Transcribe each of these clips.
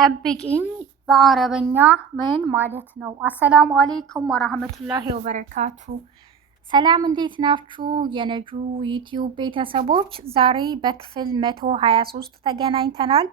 ጠብቂኝ በአረበኛ ምን ማለት ነው? አሰላሙ አሌይኩም ወራህመቱላሂ ወበረካቱ። ሰላም እንዴት ናችሁ? የነጁ ዩቲዩብ ቤተሰቦች ዛሬ በክፍል 123 ተገናኝተናል።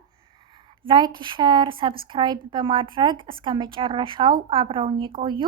ላይክ፣ ሸር፣ ሰብስክራይብ በማድረግ እስከ መጨረሻው አብረውኝ የቆዩ።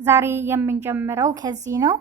ዛሬ የምንጀምረው ከዚህ ነው።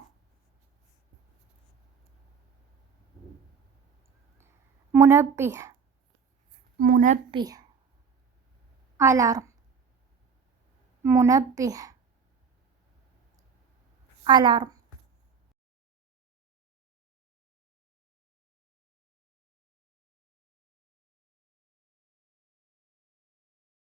ሙነቢህ ሙነቢህ አላርም ሙነቢህ አላርም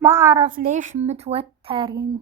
ማዕረፍ ሌሽ ምትወተሪን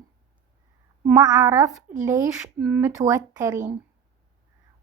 ማዕረፍ ሌሽ ምትወተሪን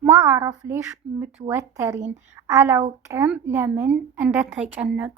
ማዕረፍ ሌሽ ምትወተሪን አላውቅም ለምን እንደተጨነቁ።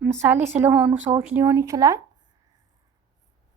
ምሳሌ ስለሆኑ ሰዎች ሊሆን ይችላል።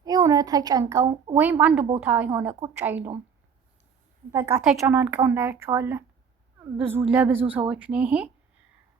የሆነ ተጨንቀው ወይም አንድ ቦታ የሆነ ቁጭ አይሉም። በቃ ተጨናንቀው እናያቸዋለን። ለብዙ ሰዎች ነው ይሄ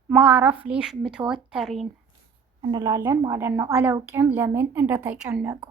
ማዕረፍ ሌሽ ምትወተሪን እንላለን ማለት ነው። አላውቅም ለምን እንደተጨነቁ።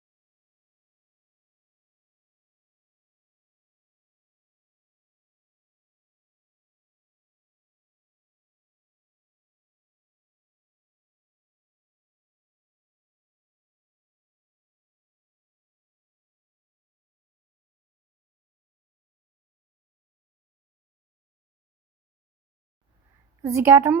እዚህ ጋር ደግሞ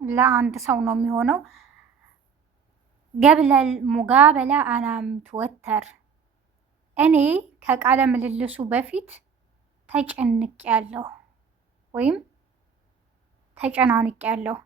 ለአንድ ሰው ነው የሚሆነው። ገብለል ሙጋበላ አና ምትወተር፣ እኔ ከቃለ ምልልሱ በፊት ተጨንቅ ያለሁ ወይም ተጨናንቅ ያለሁ።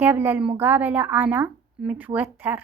ገብለል ሙጋበላ አና ምትወተር፣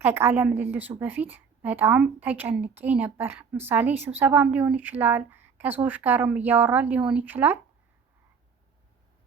ከቃለ ምልልሱ በፊት በጣም ተጨንቄ ነበር። ምሳሌ ስብሰባም ሊሆን ይችላል፣ ከሰዎች ጋርም እያወራን ሊሆን ይችላል።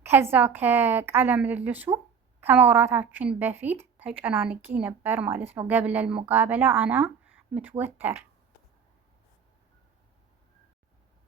ከዛ ከቃለ ምልልሱ ከማውራታችን በፊት ተጨናንቄ ነበር ማለት ነው። ገብለል ሙጋበላ አና ምትወተር፣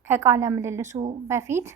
ከቃለ ምልልሱ በፊት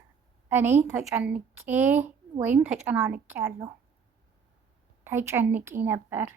እኔ ተጨንቄ ወይም ተጨናንቄ ያለሁ ተጨንቄ ነበር።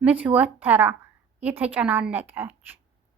ምትወተራ የተጨናነቀች፣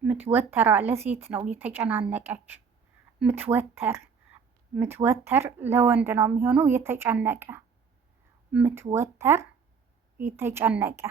ምትወተራ ለሴት ነው የተጨናነቀች። ምትወተር ለወንድ ነው የሚሆነው የተጨነቀ። ምትወተር የተጨነቀ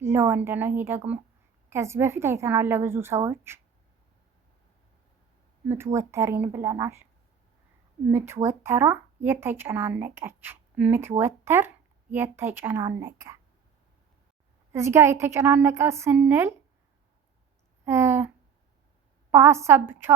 ለወንድ ነው። ይሄ ደግሞ ከዚህ በፊት አይተናል ለብዙ ሰዎች ምትወተሪን ብለናል። ምትወተራ የተጨናነቀች፣ ምትወተር የተጨናነቀ። እዚህ ጋር የተጨናነቀ ስንል በሀሳብ ብቻ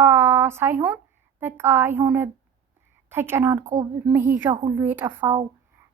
ሳይሆን በቃ የሆነ ተጨናንቆ መሄጃ ሁሉ የጠፋው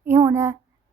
የሆነ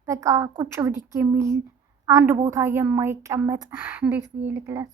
በቃ ቁጭ ብድግ የሚል አንድ ቦታ የማይቀመጥ እንዴት ብዬ ልግለጽ?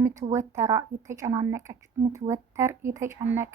ምትወተራ የተጨናነቀች፣ ምትወተር የተጨነቀ።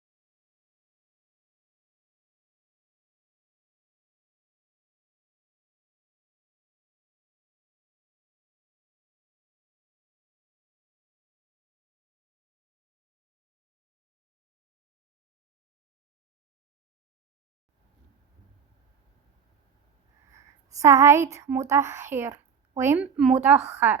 ሰሀይት ሙጠሂር ወይም ሙጠኸር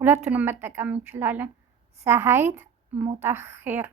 ሁለቱንም መጠቀም እንችላለን። ሰሀይት ሙጠሂር፣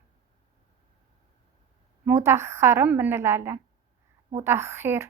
ሙጠኸርም እንላለን። ሙጠሂር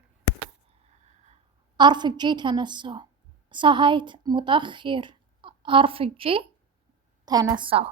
አርፍጄ ተነሳሁ። ሰሀይት ሙጠሂር አርፍጄ ተነሳሁ።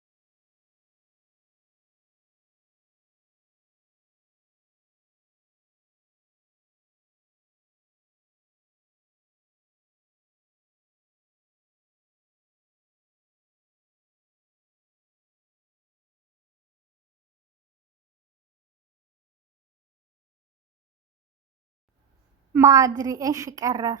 ማአድሪ ኤሽ ቀረር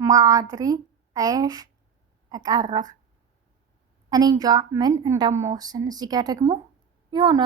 ማአድሪ ኤሽ እቀረር እኔ እንጃ ምን እንደምወስን። እዚህ ጋር ደግሞ የሆነ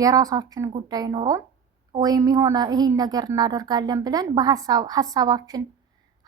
የራሳችን ጉዳይ ኖሮን ወይም የሆነ ይሄን ነገር እናደርጋለን ብለን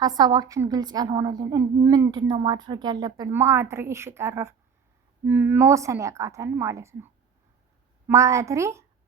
ሀሳባችን ግልጽ ያልሆነልን ምንድን ነው ማድረግ ያለብን? ማአድሪ ኤሽ ቀረር መወሰን ያቃተን ማለት ነው። ማአድሪ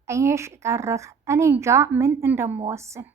ኤሽ ቀረር እኔ እንጃ ምን እንደምወስን።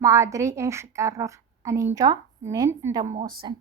ማአድሪ ኤሽ ቀረር እኔ እንጃ ምን እንደምወስን።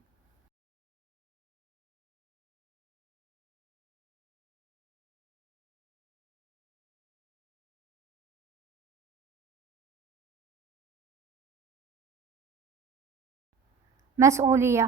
መስኡልያ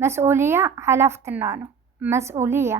መስኡልያ ሀላፍትና ነው። መስኡልያ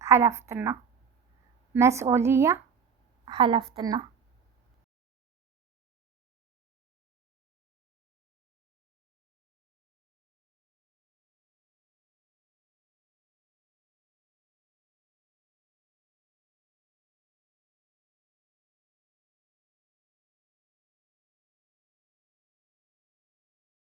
ሀላፍትና መስኡልያ ሀላፍትና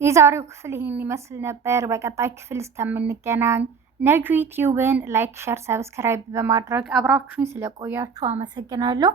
የዛሬው ክፍል ይህን ይመስል ነበር። በቀጣይ ክፍል እስከምንገናኝ ነጁ ዩቲዩብን ላይክ፣ ሸር፣ ሰብስክራይብ በማድረግ አብራችሁኝ ስለቆያችሁ አመሰግናለሁ።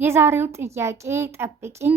የዛሬው ጥያቄ ጠብቂኝ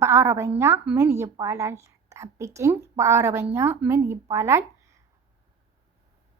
በአረበኛ ምን ይባላል? ጠብቂኝ በአረበኛ ምን ይባላል?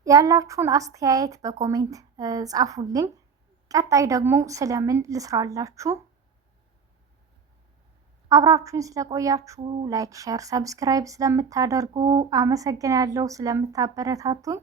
ያላችሁን አስተያየት በኮሜንት ጻፉልኝ። ቀጣይ ደግሞ ስለምን ልስራላችሁ? አብራችሁን ስለቆያችሁ ላይክ፣ ሸር፣ ሰብስክራይብ ስለምታደርጉ አመሰግናለሁ። ስለምታበረታቱኝ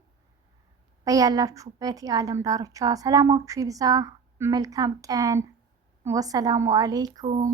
በያላችሁበት የዓለም ዳርቻ ሰላማችሁ ይብዛ። መልካም ቀን። ወሰላሙ አሌይኩም